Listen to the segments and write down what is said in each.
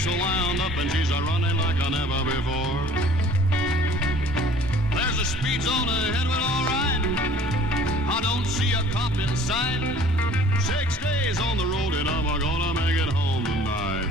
She's so wound up and she's a-running like I never before. There's a speed zone ahead, well, all right. I don't see a cop in sight. 6 days on the road and I'm gonna make it home tonight.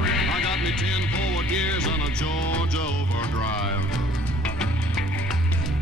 I got me 10 forward gears on a Georgia overdrive.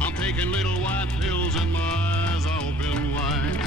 I'm taking little white pills and my eyes are open wide.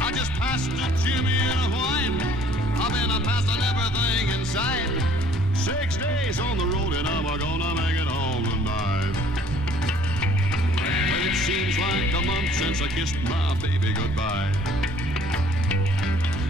I just passed a Jimmy in a white. I've been a passing everything in sight. 6 days on the road and I'm gonna make it home tonight. Well, it seems like a month since I kissed my baby goodbye.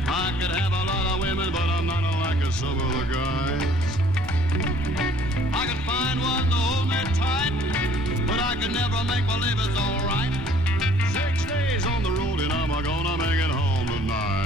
I could have a lot of women, but I'm not like some of the guys. I could find one to hold me tight, but I could never make believe it's all right. 6 days on the road and I'm gonna make it home tonight.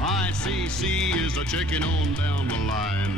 ICC is a checking on down the line.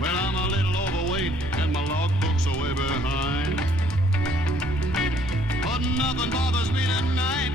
Well, I'm a little overweight and my logbook's are way behind. But nothing bothers me tonight.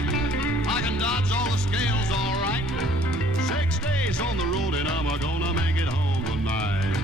I can dodge all the scales all right. 6 days on the road and I'm gonna make it home tonight.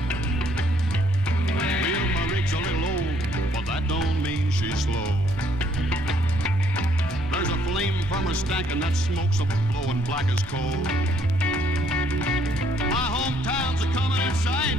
Well, my rig's a little old, but that don't mean she's slow. There's a flame from her stack and that smoke's a-blowing black as coal. My hometown's a-coming in sight.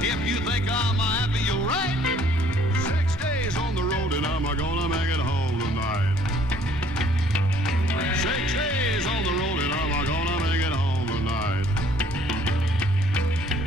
If you think I'm happy, you're right. 6 days on the road and I'm gonna make it home tonight. 6 days on the road and I'm gonna make it home tonight.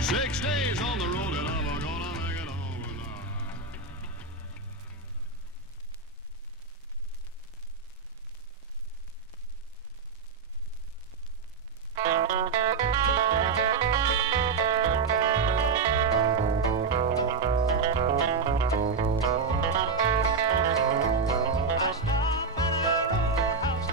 6 days on the road and I'm gonna make it home tonight.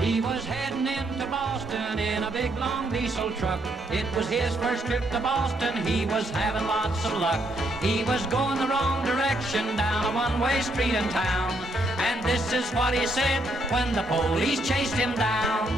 He was heading into Boston in a big long diesel truck. It was his first trip to Boston, he was having lots of luck. He was going the wrong direction down a one-way street in town. And this is what he said when the police chased him down.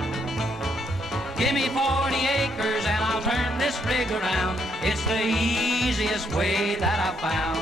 Give me 40 acres and I'll turn this rig around. It's the easiest way that I've found.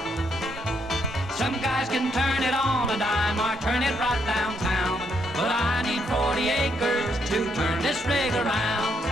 Some guys can turn it on a dime or turn it right downtown, but I need 40 acres to turn this rig around.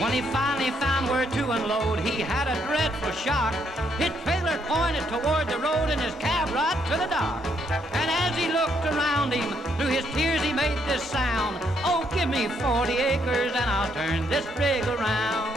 When he finally found where to unload, he had a dreadful shock. His trailer pointed toward the road and his cab right to the dock. And as he looked around him, through his tears he made this sound. Oh, give me 40 acres and I'll turn this rig around.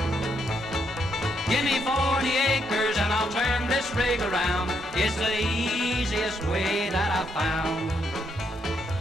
Give me 40 acres and I'll turn this rig around. It's the easiest way that I've found.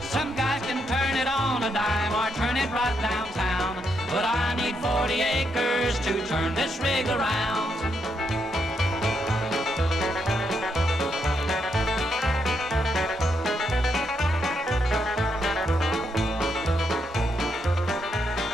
Some guys can turn it on a dime or turn it right downtown, but I need 40 acres to turn this rig around.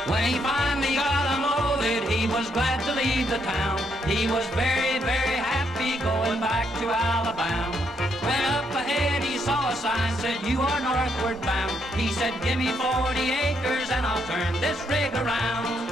When he finally got unloaded, he was glad to leave the town. He was very, very happy going back to Alabama. When up ahead he saw a sign, said, you are northward bound. He said, give me 40 acres and I'll turn this rig around.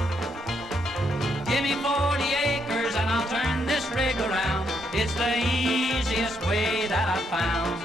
Give me 40 acres and I'll turn this rig around. It's the easiest way that I've found.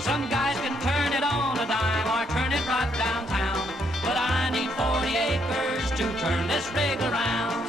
Some guys can turn it on a dime or turn it right downtown, but I need 40 acres to turn this rig around.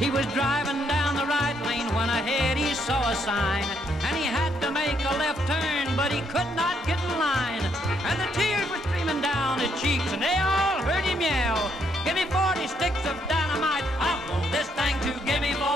He was driving down the right lane when ahead he saw a sign, and he had to make a left turn, but he could not get in line. And the tears were streaming down his cheeks, and they all heard him yell, give me 40 sticks of dynamite, I'll blow this thing to give me 40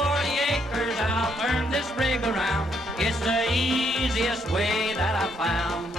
acres, and I'll turn this rig around. It's the easiest way that I've found.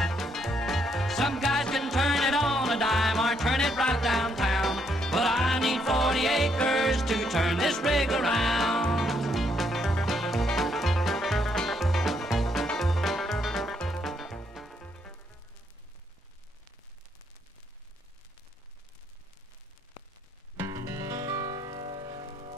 Some guys can turn it on a dime or turn it right downtown, but I need 40 acres to turn this rig around.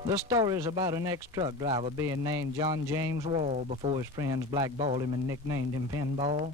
The story is about an ex-truck driver being named John James Wall before his friends blackballed him and nicknamed him Pinball.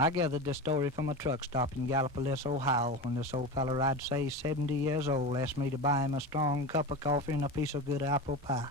I gathered this story from a truck stop in Gallipolis, Ohio, when this old feller, I'd say 70 years old, asked me to buy him a strong cup of coffee and a piece of good apple pie.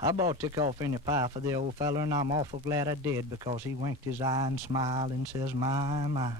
I bought the coffee and the pie for the old feller, and I'm awful glad I did, because he winked his eye and smiled and says, my, my.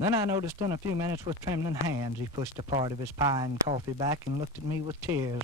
Then I noticed in a few minutes with trembling hands he pushed a part of his pie and coffee back and looked at me with tears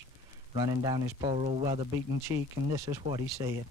running down his poor old weather-beaten cheek, and this is what he said.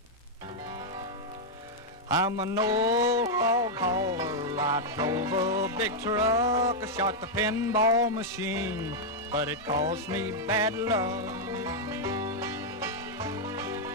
I'm an old hog hauler, I drove a big truck, I shot the pinball machine, but it cost me bad luck.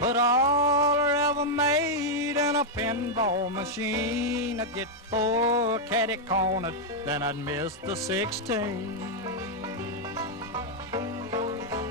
But all I ever made in a pinball machine, I'd get 4 catty cornered, then I'd miss the 16.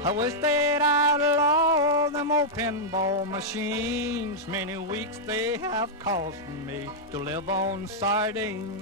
I wish they'd outlaw them old pinball machines. Many weeks they have cost me to live on sardines.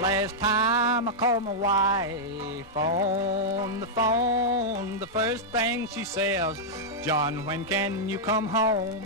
Last time I called my wife on the phone, the first thing she says, John, when can you come home?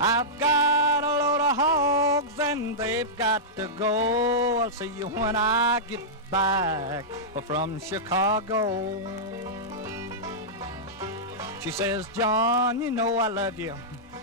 I've got a load of hogs and they've got to go. I'll see you when I get back from Chicago. She says, John, you know I love you.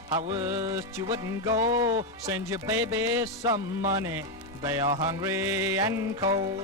I wish you wouldn't go. Send your babies some money. They are hungry and cold.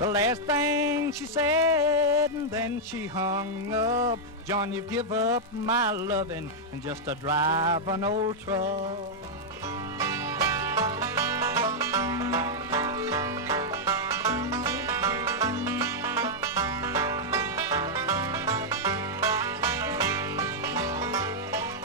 The last thing she said, and then she hung up. John, you give up my loving and just to drive an old truck.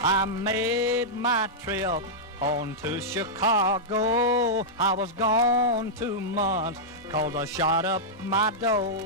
I made my trip on to Chicago. I was gone 2 months 'cause I shot up my dough.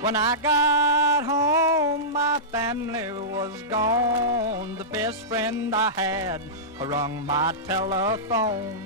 When I got home, my family was gone. The best friend I had rung my telephone.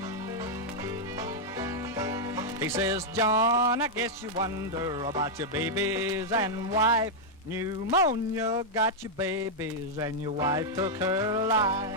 He says, John, I guess you wonder about your babies and wife. Pneumonia got your babies and your wife took her life.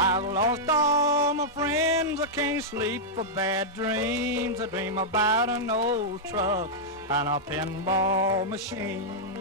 I've lost all my friends, I can't sleep for bad dreams. I dream about an old truck and a pinball machine.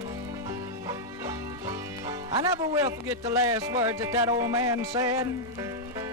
I never will forget the last words that old man said.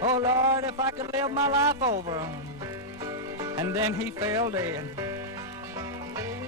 Oh Lord, if I could live my life over. And then he fell dead.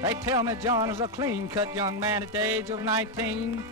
They tell me John is a clean-cut young man at the age of 19,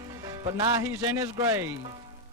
but now he's in his grave,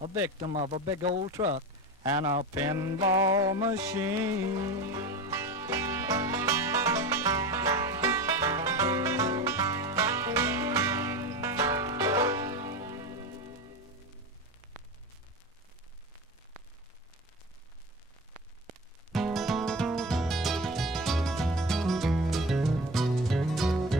a victim of a big old truck and a pinball machine.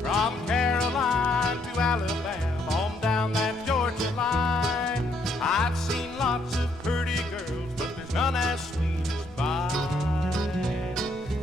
From Caroline to Alabama, on down that Georgia line, I've seen lots of pretty girls, but there's none as sweet as mine.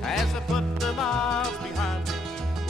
As I put the miles behind me,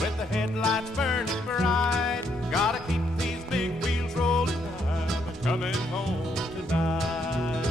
with the headlights burning bright, gotta keep these big wheels rolling, I'm coming home tonight.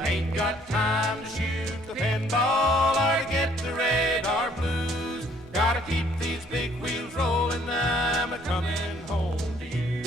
I ain't got time to shoot the pinball or to get the radar blues. Gotta keep these big wheels rolling, I'm coming home to you.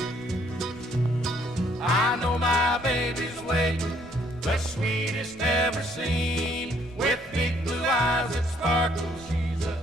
I know my baby's waiting, the sweetest ever seen, with big blue eyes that sparkle, she's a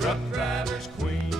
truck driver's queen.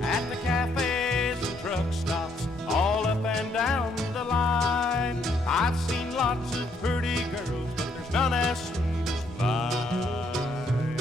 At the cafes and truck stops, all up and down the line, I've seen lots of pretty girls, but there's none as sweet as mine.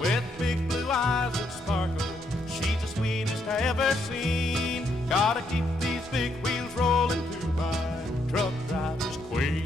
With big blue eyes that sparkle, she's the sweetest I ever seen. Gotta keep these big wheels rolling to my truck driver's queen.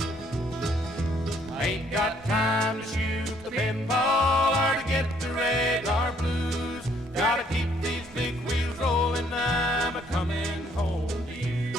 I ain't got time to shoot the pinball or to get the radar blues. Gotta keep these big wheels rolling, I'm a-coming home to you.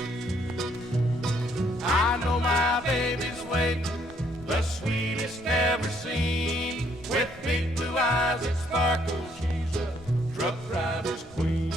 I know my baby's waiting, the sweetest ever seen, with big blue eyes that sparkle, she's a truck driver's queen.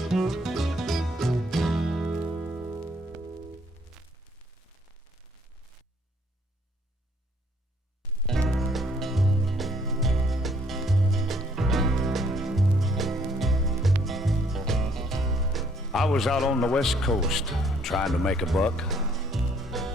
I was out on the West Coast trying to make a buck,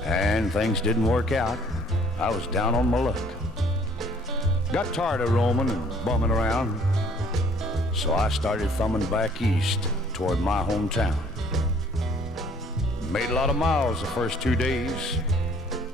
and things didn't work out. I was down on my luck. Got tired of roaming and bumming around, so I started thumbing back east toward my hometown. Made a lot of miles the first 2 days,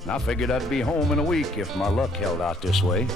and I figured I'd be home in a week if my luck held out this way.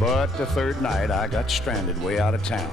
But the third night I got stranded way out of town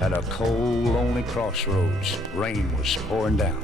at a cold, lonely crossroads. Rain was pouring down.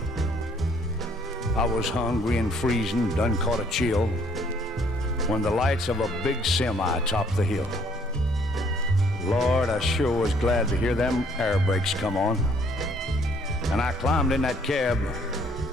I was hungry and freezing, done caught a chill, when the lights of a big semi topped the hill. Lord, I sure was glad to hear them air brakes come on. And I climbed in that cab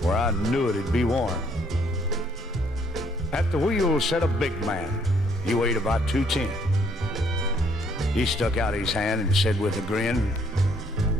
where I knew it'd be warm. At the wheel sat a big man. He weighed about 210. He stuck out his hand and said with a grin,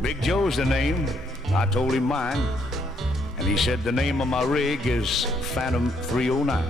"Big Joe's the name." I told him mine, and he said the name of my rig is Phantom 309.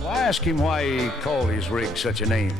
Well, I asked him why he called his rig such a name.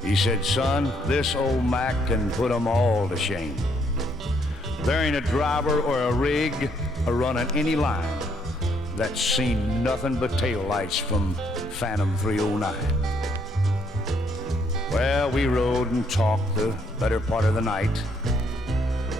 He said, "Son, this old Mac can put 'em all to shame. There ain't a driver or a rig a-running any line that's seen nothing but taillights from Phantom 309. Well, we rode and talked the better part of the night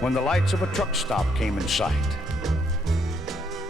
when the lights of a truck stop came in sight.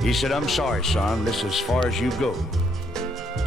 He said, "I'm sorry, son, this is as far as you go,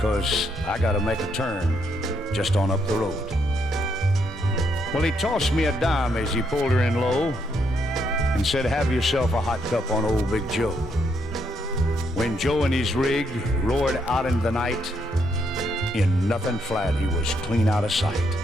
'cause I gotta make a turn just on up the road." Well, he tossed me a dime as he pulled her in low and said, "Have yourself a hot cup on old Big Joe." When Joe and his rig roared out into the night, in nothing flat, he was clean out of sight.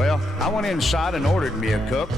Well, I went inside and ordered me a cup.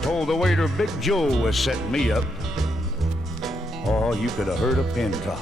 Told the waiter Big Joe was setting me up. Oh, you could have heard a pin drop.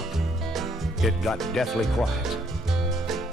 It got deathly quiet,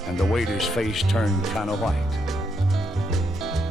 and the waiter's face turned kind of white.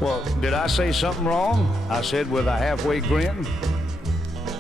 Well, did I say something wrong? I said with a halfway grin.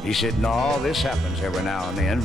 He said, no, this happens every now and then.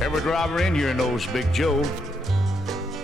Every driver in here knows Big Joe.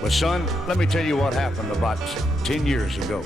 But son, let me tell you what happened about 10 years ago.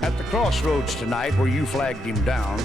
At the crossroads tonight where you flagged him down,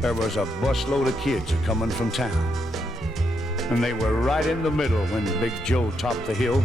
there was a busload of kids coming from town. And they were right in the middle when Big Joe topped the hill.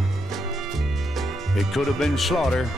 It could have been slaughter,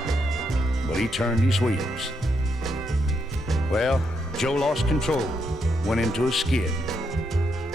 but he turned his wheels. Well, Joe lost control, went into a skid,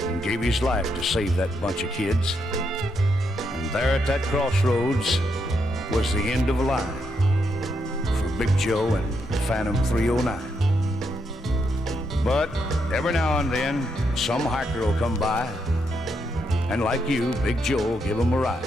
and gave his life to save that bunch of kids. And there at that crossroads was the end of a line for Big Joe and Phantom 309. But every now and then, some hiker will come by, and like you, Big Joe will give him a ride.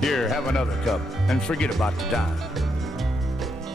Here, have another cup, and forget about the dime.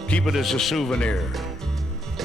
Keep it as a souvenir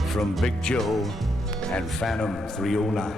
from Big Joe and Phantom 309.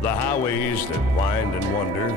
The highways that wind and wander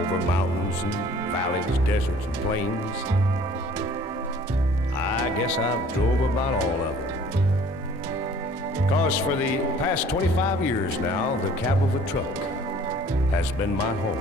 over mountains and valleys, deserts and plains, I guess I've drove about all of it. 'Cause for the past 25 years now, the cab of a truck has been my home.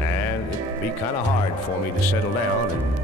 And it'd be kind of hard for me to settle down and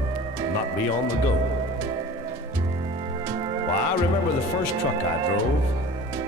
not be on the go. Well, I remember the first truck I drove.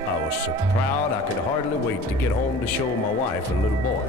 I was so proud I could hardly wait to get home to show my wife and little boy.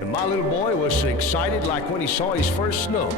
And my little boy was so excited like when he saw his first snow.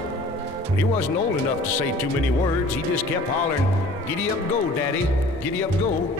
He wasn't old enough to say too many words. He just kept hollering, "Giddy up go, Daddy, giddy up go."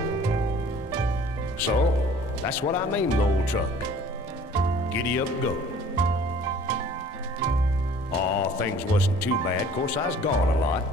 So that's what I named the old truck, Giddy Up Go. Oh, things wasn't too bad. Of course, I was gone a lot.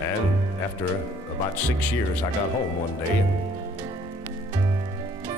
And after about 6 years, I got home one day and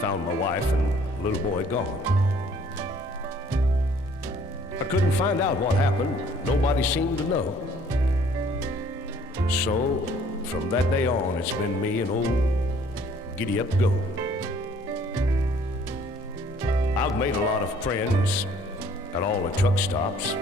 found my wife and little boy gone. I couldn't find out what happened. Nobody seemed to know. So from that day on, it's been me and old Giddy Up Go. I've made a lot of friends at all the truck stops,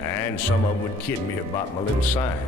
and some of them would kid me about my little sign.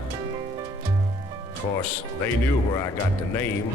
Of course, they knew where I got the name,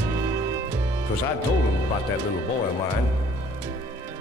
because I told them about that little boy of mine.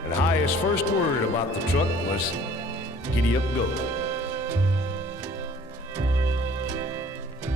And how his first word about the truck was, "Giddy up go."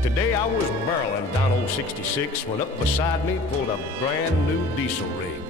Today I was barreling down old 66 when up beside me pulled a brand new diesel rig,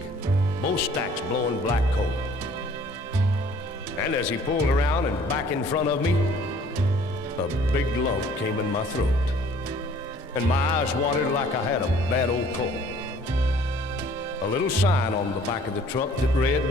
both stacks blowing black coal. And as he pulled around and back in front of me, a big lump came in my throat, and my eyes watered like I had a bad old cold. A little sign on the back of the truck that read,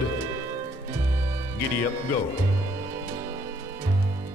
"Giddy Up Go."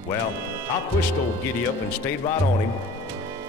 Well, I pushed old Giddy Up and stayed right on him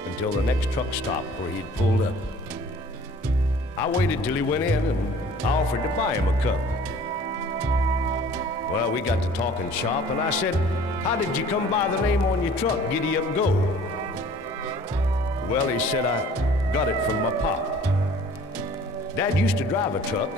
until the next truck stop where he'd pulled up. I waited till he went in and I offered to buy him a cup. Well, we got to talking shop and I said, "How did you come by the name on your truck, Giddy Up Go?" Well, he said, "I got it from my pop. Dad used to drive a truck.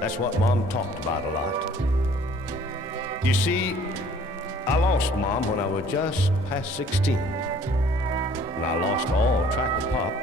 That's what Mom talked about a lot. You see, I lost Mom when I was just past 16. And I lost all track of Pop.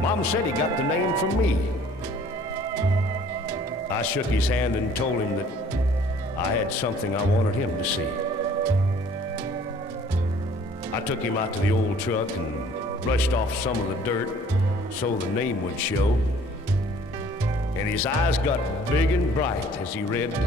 Mom said he got the name from me. I shook his hand and told him that I had something I wanted him to see. I took him out to the old truck and brushed off some of the dirt so the name would show. And his eyes got big and bright as he read,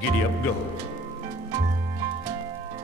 "Giddy Up Go."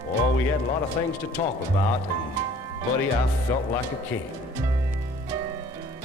Oh, we had a lot of things to talk about, and buddy, I felt like a king.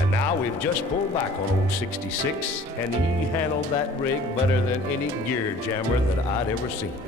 And now we've just pulled back on old 66, and he handled that rig better than any gear jammer that I'd ever seen.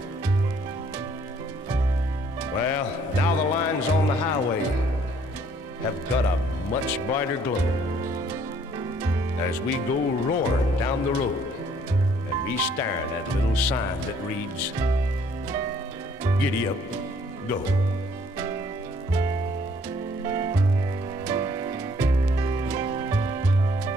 Well, now the lines on the highway have got a much brighter glow as we go roaring down the road and me staring at a little sign that reads, Giddy Up Go.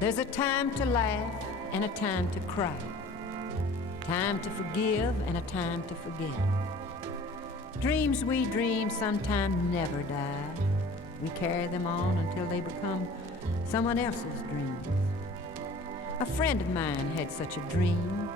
There's a time to laugh and a time to cry, time to forgive and a time to forget. Dreams we dream sometimes never die. We carry them on until they become someone else's dreams. A friend of mine had such a dream.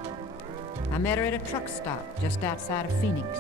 I met her at a truck stop just outside of Phoenix.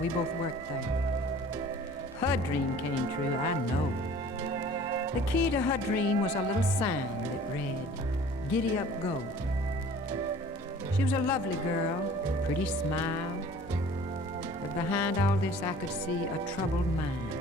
We both worked there. Her dream came true, I know. The key to her dream was a little sign that read, Giddy Up Go. She was a lovely girl, pretty smile, but behind all this I could see a troubled mind.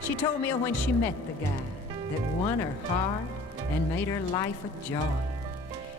She told me when she met the guy that won her heart and made her life a joy.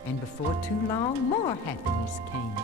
And before too long, more happiness came,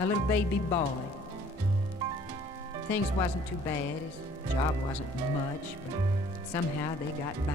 a little baby boy. Things wasn't too bad, his job wasn't much, but somehow they got by.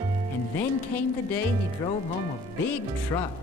And then came the day he drove home a big truck.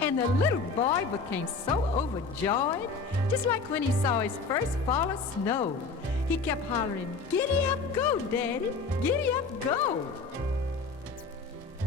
And the little boy became so overjoyed, just like when he saw his first fall of snow. He kept hollering, Giddy up, go, Daddy, giddy up, go.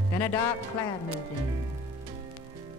Then a dark cloud moved in.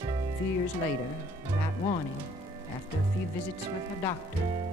A few years later, without warning, after a few visits with her doctor,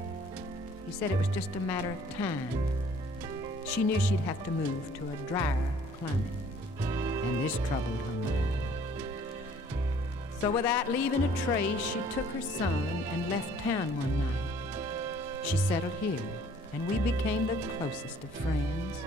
he said it was just a matter of time. She knew she'd have to move to a drier climate, and this troubled her mind. So without leaving a trace, she took her son and left town one night. She settled here, and we became the closest of friends.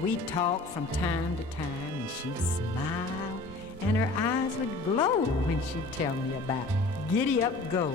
We'd talk from time to time, and she'd smile, and her eyes would glow when she'd tell me about Giddy Up Go.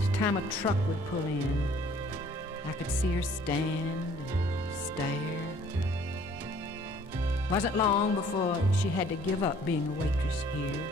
Each time a truck would pull in, I could see her stand and stare. Wasn't long before she had to give up being a waitress here,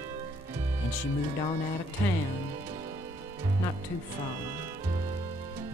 and she moved on out of town, not too far.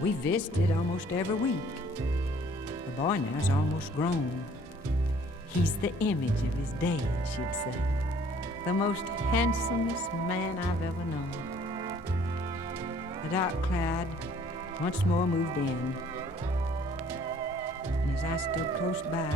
We visited almost every week. The boy now's almost grown. He's the image of his dad, she'd say. The most handsomest man I've ever known. The dark cloud once more moved in, and as I stood close by,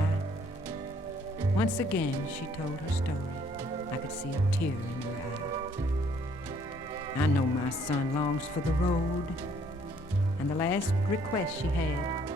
once again she told her story. I could see a tear in her eye. I know my son longs for the road, and the last request she had,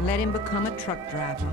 let him become a truck driver,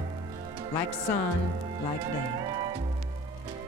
like son, like dad.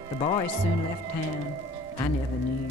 The boy soon left town. I never knew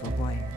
for where.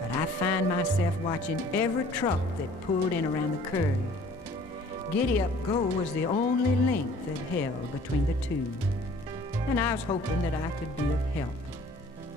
But I find myself watching every truck that pulled in around the curve. Giddy Up Go was the only link that held between the two, and I was hoping that I could be of help.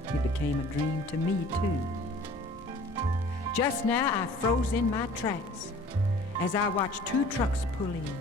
It became a dream to me, too. Just now, I froze in my tracks as I watched two trucks pull in,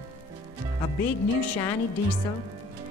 a big new shiny diesel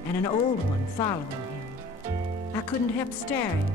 and an old one following him. I couldn't help staring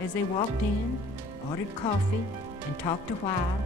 as they walked in, ordered coffee, and talked a while.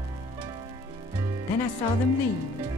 Then I saw them leave,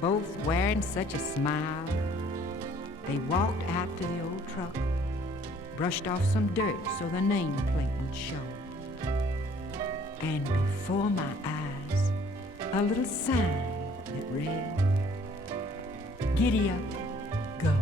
both wearing such a smile. They walked out to the old truck, brushed off some dirt so the nameplate would show. And before my eyes, a little sign that read, Giddy Up Go.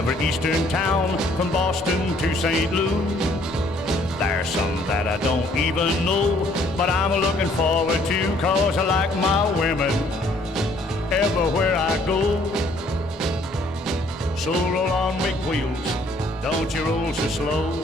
every eastern town from Boston to St. Louis. There's some that I don't even know, but I'm looking forward to, 'cause I like my women everywhere I go. So roll on big wheels, don't you roll so slow.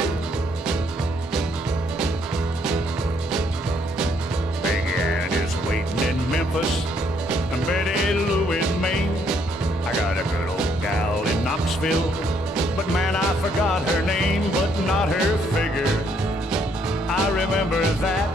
Big Ann is waiting in Memphis, and Betty Lou in Maine. I got a good old gal in Knoxville, but man, I forgot her name, but not her figure. I remember that.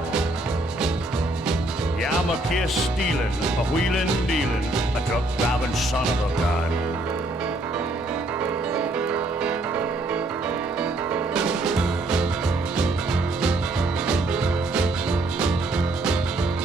Yeah, I'm a kiss stealing, a wheeling dealing, a truck driving son of a gun.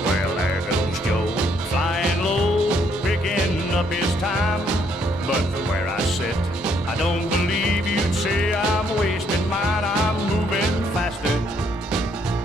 Well, there goes Joe, flying low, picking up his time. But from where I sit, I don't believe you'd say I'm wasting mine. I'm moving faster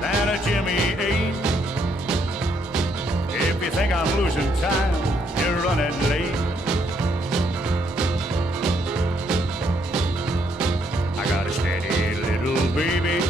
than a Jimmy 8. If you think I'm losing time, you're running late. I got a steady little baby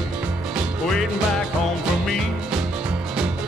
waiting back home for me.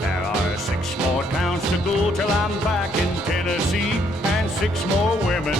There are 6 more towns to go till I'm back in Tennessee, and 6 more women,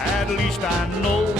at least I know.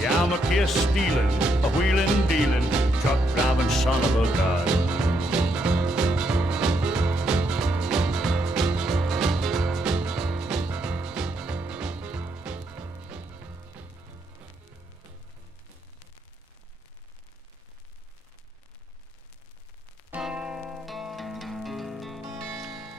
Yeah, I'm a kiss stealing, a wheeling dealing, truck driving son of a gun.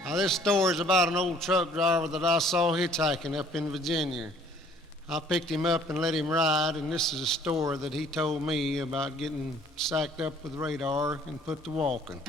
Now, this story is about an old truck driver that I saw hitchhiking up in Virginia. I picked him up and let him ride, and this is a story that he told me about getting stacked up with radar and put to walking.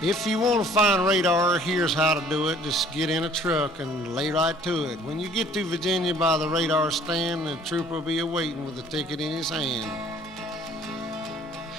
If you want to find radar, here's how to do it. Just get in a truck and lay right to it. When you get to Virginia by the radar stand, the trooper will be awaiting with a ticket in his hand.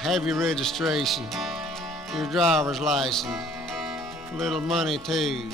Have your registration, your driver's license, a little money too.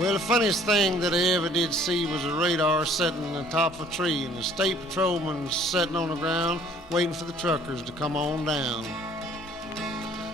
Well, the funniest thing that I ever did see was a radar sitting on top of a tree, and the state patrolman sitting on the ground waiting for the truckers to come on down.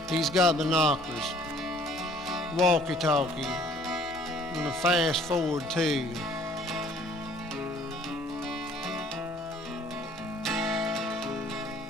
He's got binoculars, walkie-talkie, and a fast forward too.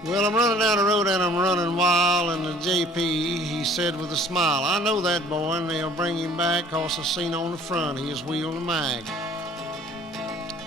Well, I'm running down the road and I'm running wild, and the JP, he said with a smile, I know that boy, and they'll bring him back, 'cause I seen on the front he was wheeling a mag.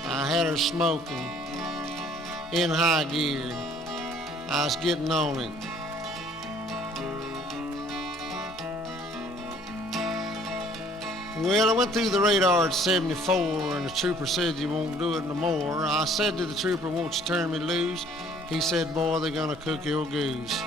I had her smoking in high gear. I was getting on it. Well, I went through the radar at 74, and the trooper said, you won't do it no more. I said to the trooper, won't you turn me loose? He said, boy, they're gonna cook your goose.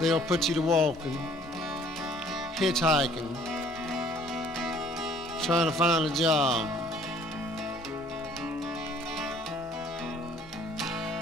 They'll put you to walking, hitchhiking, trying to find a job.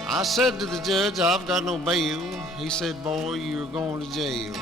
I said to the judge, I've got no bail. He said, boy, you're going to jail.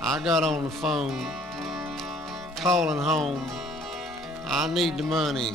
I got on the phone, calling home. I need the money.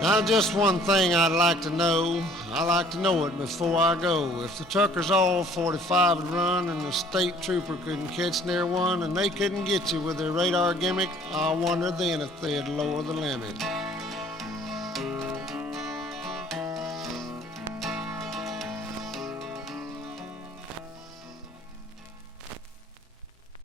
Now, just one thing I'd like to know. I like to know it before I go. If the truckers all 45 would run and the state trooper couldn't catch near one and they couldn't get you with their radar gimmick, I wonder then if they'd lower the limit.